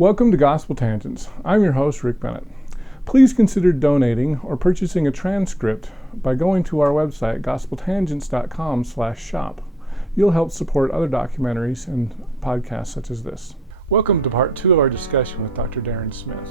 Welcome to Gospel Tangents. I'm your host, Rick Bennett. Please consider donating or purchasing a transcript by going to our website, gospeltangents.com/shop. You'll help support other documentaries and podcasts such as this. Welcome to part 2 of our discussion with Dr. Darron Smith.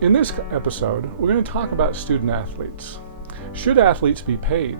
In this episode, we're going to talk about student athletes. Should athletes be paid?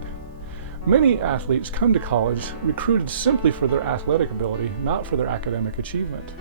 Many athletes come to college recruited simply for their athletic ability, not for their academic achievement.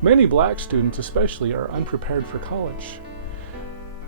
Many black students especially are unprepared for college.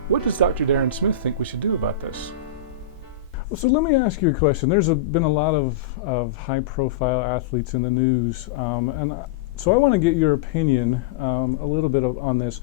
What does Dr. Darron Smith think we should do about this? So let me ask you a question. There's been a lot of high-profile athletes in the news, so I want to get your opinion a little bit on this.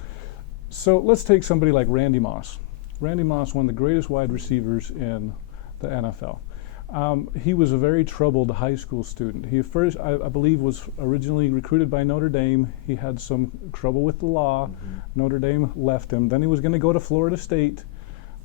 So let's take somebody like Randy Moss. Randy Moss, one of the greatest wide receivers in the NFL. He was a very troubled high school student. He first, I believe, was originally recruited by Notre Dame. He had some trouble with the law. Notre Dame left him. Then he was going to go to Florida State.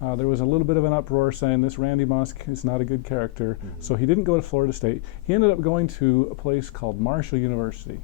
There was a little bit of an uproar saying this Randy Moss is not a good character. So he didn't go to Florida State. He ended up going to a place called Marshall University,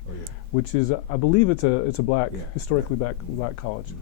which is, I believe it's a black, historically black college.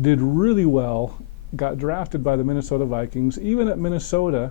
Did really well, got drafted by the Minnesota Vikings. Even at Minnesota,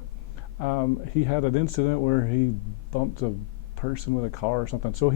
he had an incident where he bumped a person with a car or something. So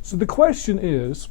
so the question is,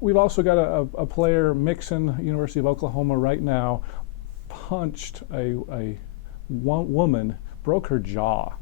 we've also got a player, Mixon, University of Oklahoma right now, punched a woman, broke her jaw.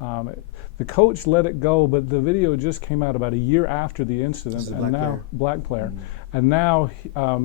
The coach let it go, but the video just came out about a year after the incident, and now black player, and now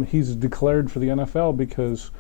he's declared for the NFL because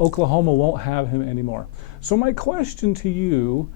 Oklahoma won't have him anymore. So my question to you,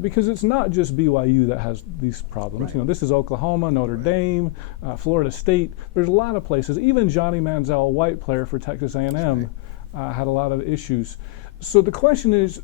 because it's not just BYU that has these problems. This is Oklahoma, Notre Dame, Florida State. There's a lot of places. Even Johnny Manziel, a white player for Texas A&M, had a lot of issues. So the question is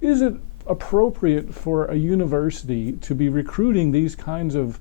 it appropriate for a university to be recruiting these kinds of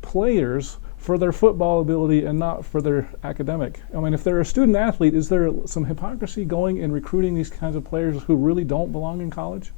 players for their football ability and not for their academic? I mean, if they're a student athlete, is there some hypocrisy going in recruiting these kinds of players who really don't belong in college?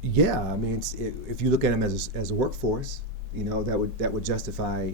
Yeah, I mean, if you look at them as a workforce, that would justify,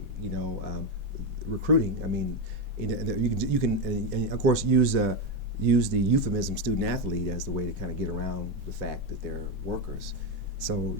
recruiting. I mean, you can and of course use the euphemism student athlete as the way to kind of get around the fact that they're workers. So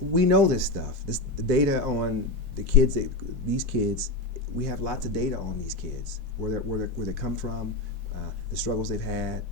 we know this stuff. The data on the kids, these kids, we have lots of data on these kids, where they come from, the struggles they've had,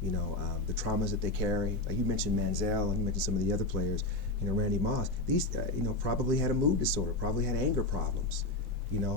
the traumas that they carry. Like you mentioned Manziel, and you mentioned some of the other players, Randy Moss. These, probably had a mood disorder, probably had anger problems,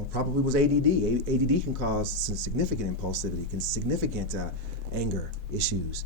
probably was ADD. ADD can cause some significant impulsivity, significant anger issues,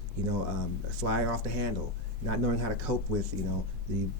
flying off the handle, not knowing how to cope with, the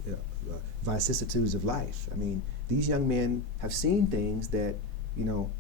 vicissitudes of life. I mean, these young men have seen things that,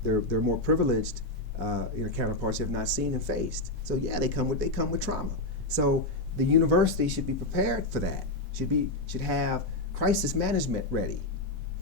their more privileged counterparts have not seen and faced. So yeah, they come with trauma. So the university should be prepared for that. Should have crisis management ready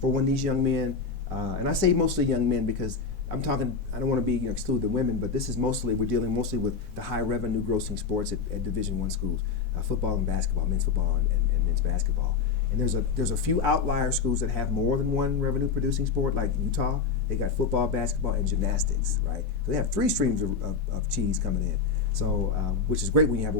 for when these young men, and I say mostly young men because I don't want to exclude the women, but we're dealing mostly with the high revenue grossing sports at Division I schools, football and basketball, men's football and men's basketball. And there's a few outlier schools that have more than one revenue producing sport, like Utah. They got football, basketball, and gymnastics, right? So they have 3 streams of cheese coming in. So, which is great when you have a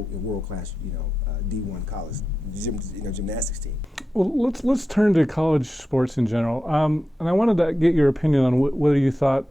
world-class, D1 college gymnastics team. Well, let's turn to college sports in general. And I wanted to get your opinion on whether you thought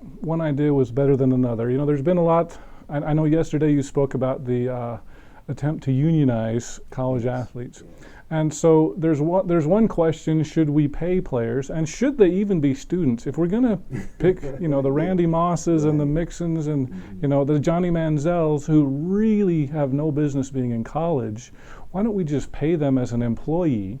one idea was better than another. There's been a lot. I know yesterday you spoke about the attempt to unionize college athletes. And so there's one question: should we pay players, and should they even be students? If we're going to pick, the Randy Mosses and the Mixons and the Johnny Manziels who really have no business being in college, why don't we just pay them as an employee?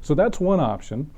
So that's one option.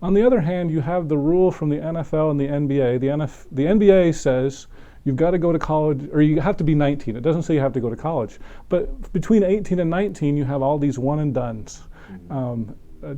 On the other hand, you have the rule from the NFL and the NBA. The NBA says you've got to go to college, or you have to be 19. It doesn't say you have to go to college. But between 18 and 19, you have all these one and dones.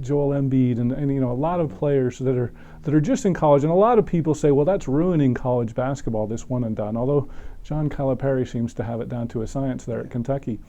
Joel Embiid and a lot of players that are just in college, and a lot of people say, well, that's ruining college basketball, this one and done. Although John Calipari seems to have it down to a science there at Kentucky.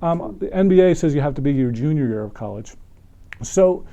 The NBA says you have to be your junior year of college. So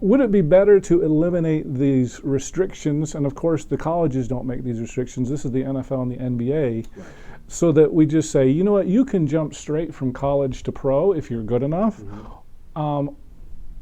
would it be better to eliminate these restrictions? And of course, the colleges don't make these restrictions. This is the NFL and the NBA. Right. So that we just say, you know what, you can jump straight from college to pro if you're good enough.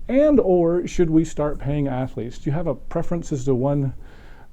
And or should we start paying athletes? Do you have a preference as to one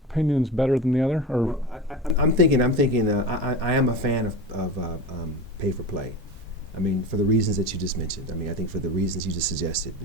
opinion's better than the other? Or Well, I'm thinking. I am a fan of pay for play. I mean, for the reasons that you just mentioned. I mean, I think for the reasons you just suggested.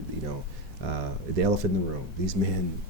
The elephant in the room. These men,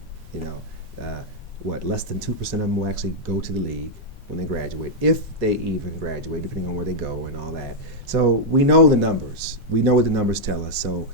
less than 2% of them will actually go to the league when they graduate, if they even graduate, depending on where they go and all that. So we know the numbers. We know what the numbers tell us. So,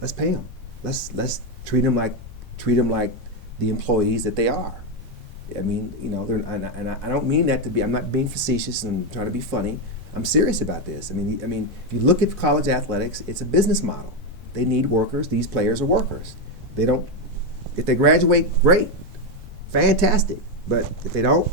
let's pay them. Let's treat them like the employees that they are. I mean, and I don't mean that to be. I'm not being facetious and trying to be funny. I'm serious about this. I mean, if you look at college athletics, it's a business model. They need workers. These players are workers. If they graduate, great, fantastic. But if they don't,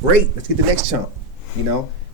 great, let's get the next chunk.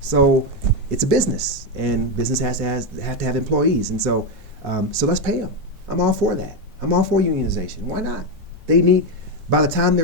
So it's a business, and business has to have employees, and so let's pay them. I'm all for that. I'm all for unionization. Why not? They need. By the time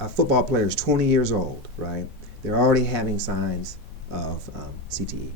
a football player is 20 years old, right? They're already having signs of CTE.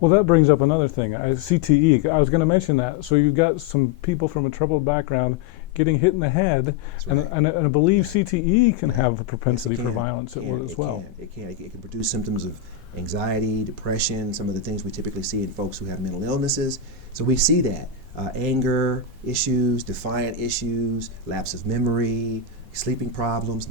Well, that brings up another thing. CTE. I was going to mention that. So you've got some people from a troubled background getting hit in the head, right. and I believe CTE can have a propensity for violence as well. It can produce symptoms of anxiety, depression, some of the things we typically see in folks who have mental illnesses. So we see that. Anger issues, defiant issues, lapse of memory, sleeping problems,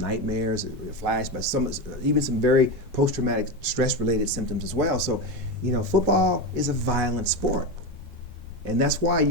nightmares, flashbacks, even some very post-traumatic stress-related symptoms as well. So, football is a violent sport, and that's why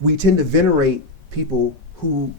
we tend to venerate people who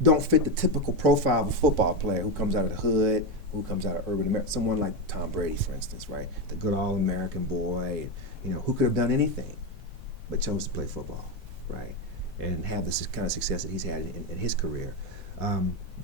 don't fit the typical profile of a football player who comes out of the hood, who comes out of urban America. Someone like Tom Brady, for instance, right? The good all-American boy, who could have done anything but chose to play football, right? And have this kind of success that he's had in his career.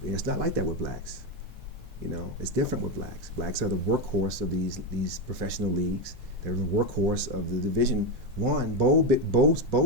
It's not like that with blacks. It's different with blacks. Blacks are the workhorse of these professional leagues. They're the workhorse of the Division I bowl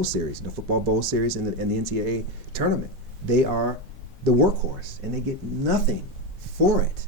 series, football bowl series and the NCAA tournament. They are the workhorse, and they get nothing for it.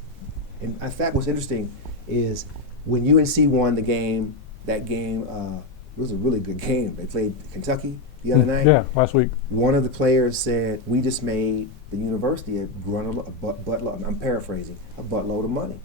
And in fact, what's interesting is when UNC won that game, it was a really good game. They played Kentucky the other night. Yeah, last week. One of the players said, "We just made the university a buttload." I'm paraphrasing, a buttload of money,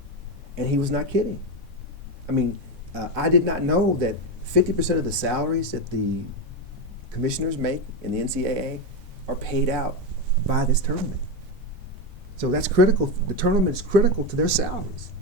and he was not kidding. I mean, I did not know that 50% of the salaries that the commissioners make in the NCAA are paid out by this tournament. So that's critical. The tournament is critical to their salaries.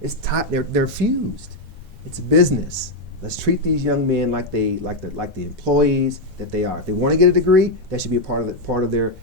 It's they're fused. It's a business. Let's treat these young men like the employees that they are. If they want to get a degree, that should be a part of their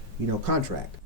contract.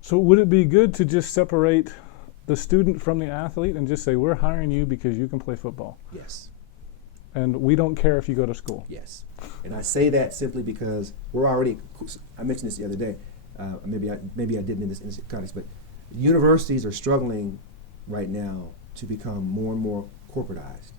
So would it be good to just separate the student from the athlete and just say, we're hiring you because you can play football? Yes. And we don't care if you go to school? Yes. And I say that simply because I mentioned this the other day, maybe I didn't in this context, but universities are struggling right now to become more and more corporatized,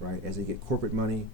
right? As they get corporate money,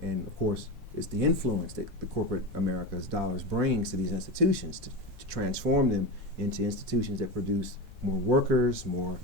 and of course, it's the influence that the corporate America's dollars brings to these institutions to transform them into institutions that produce more workers, more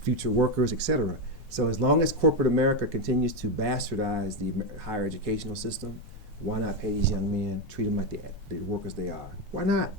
future workers, etc. So as long as corporate America continues to bastardize the higher educational system, why not pay these young men, treat them like the workers they are? Why not?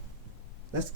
Let's.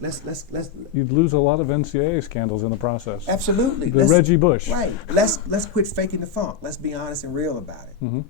You'd lose a lot of NCAA scandals in the process. Absolutely. Reggie Bush. Right. Let's quit faking the funk. Let's be honest and real about it. Mm-hmm.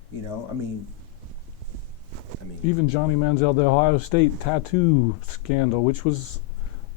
I mean. Even Johnny Manziel, the Ohio State tattoo scandal, which was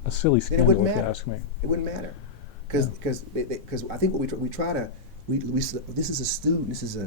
a silly scandal, if you ask me. It wouldn't matter, because I think what this is a student. This is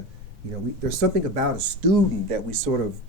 there's something about a student that we sort of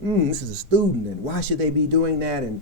this is a student, and why should they be doing that? And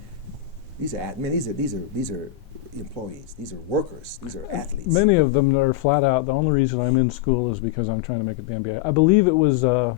these are employees. These are workers. These are athletes. Many of them are flat out, the only reason I'm in school is because I'm trying to make it to the NBA. I believe it was, who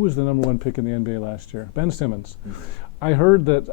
was the number one pick in the NBA last year? Ben Simmons. Mm-hmm. I heard that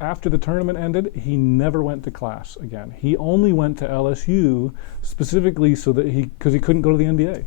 after the tournament ended, he never went to class again. He only went to LSU specifically because he couldn't go to the NBA.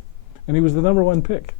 And he was the number one pick.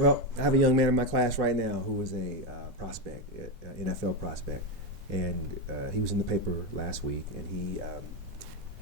Well, I have a young man in my class right now who is a prospect, NFL prospect, and he was in the paper last week, and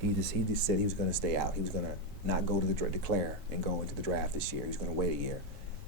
he just said he was going to stay out. He was going to not go to declare and go into the draft this year. He was going to wait a year.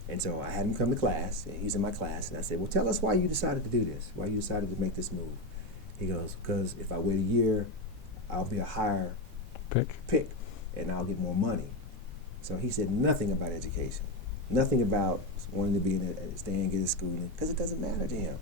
And so I had him come to class, and he's in my class, and I said, well, tell us why you decided to do this, why you decided to make this move. He goes, because if I wait a year, I'll be a higher pick, and I'll get more money. So he said nothing about education, nothing about wanting to be stay and get his schooling, because it doesn't matter to him.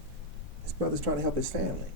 His brother's trying to help his family.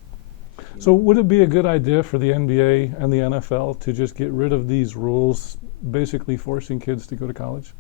So would it be a good idea for the NBA and the NFL to just get rid of these rules, basically forcing kids to go to college?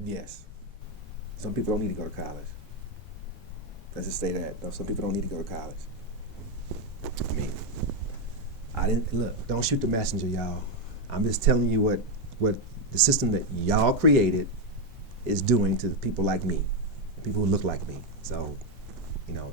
Yes. Some people don't need to go to college. Let's just say that. Some people don't need to go to college. I mean, don't shoot the messenger, y'all. I'm just telling you what the system that y'all created is doing to the people like me, people who look like me. So,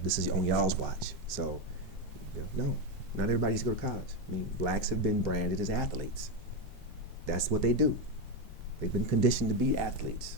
this is on y'all's watch. So, no, not everybody needs to go to college. I mean, blacks have been branded as athletes. That's what they do. They've been conditioned to be athletes.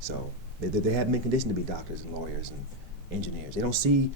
So they haven't been conditioned to be doctors and lawyers and engineers. They don't see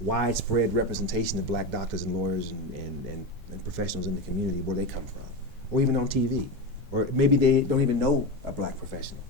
widespread representation of black doctors and lawyers and professionals in the community where they come from, or even on TV. Or maybe they don't even know a black professional.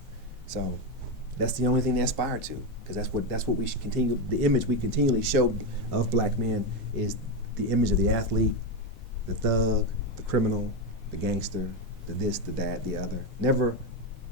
So that's the only thing they aspire to, because that's what we should continue. The image we continually show of black men is the image of the athlete, the thug, the criminal, the gangster, the this, the that, the other. Never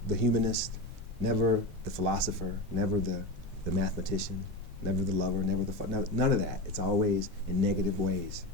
the humanist, never the philosopher, never the mathematician, never the lover, none of that. It's always in negative ways,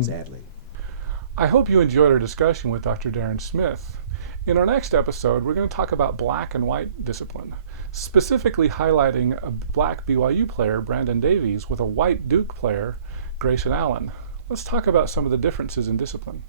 sadly. I hope you enjoyed our discussion with Dr. Darron Smith. In our next episode, we're going to talk about black and white discipline, specifically highlighting a black BYU player, Brandon Davies, with a white Duke player, Grayson Allen. Let's talk about some of the differences in discipline.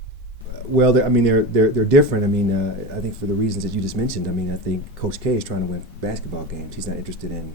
Well, they're different. I mean, I think for the reasons that you just mentioned. I mean, I think Coach K is trying to win basketball games. He's not interested in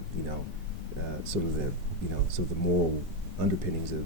sort of the moral underpinnings of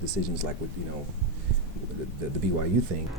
decisions like what the BYU thing.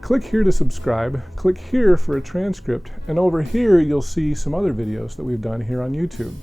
Click here to subscribe. Click here for a transcript, and over here you'll see some other videos that we've done here on YouTube.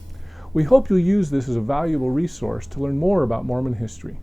We hope you'll use this as a valuable resource to learn more about Mormon history.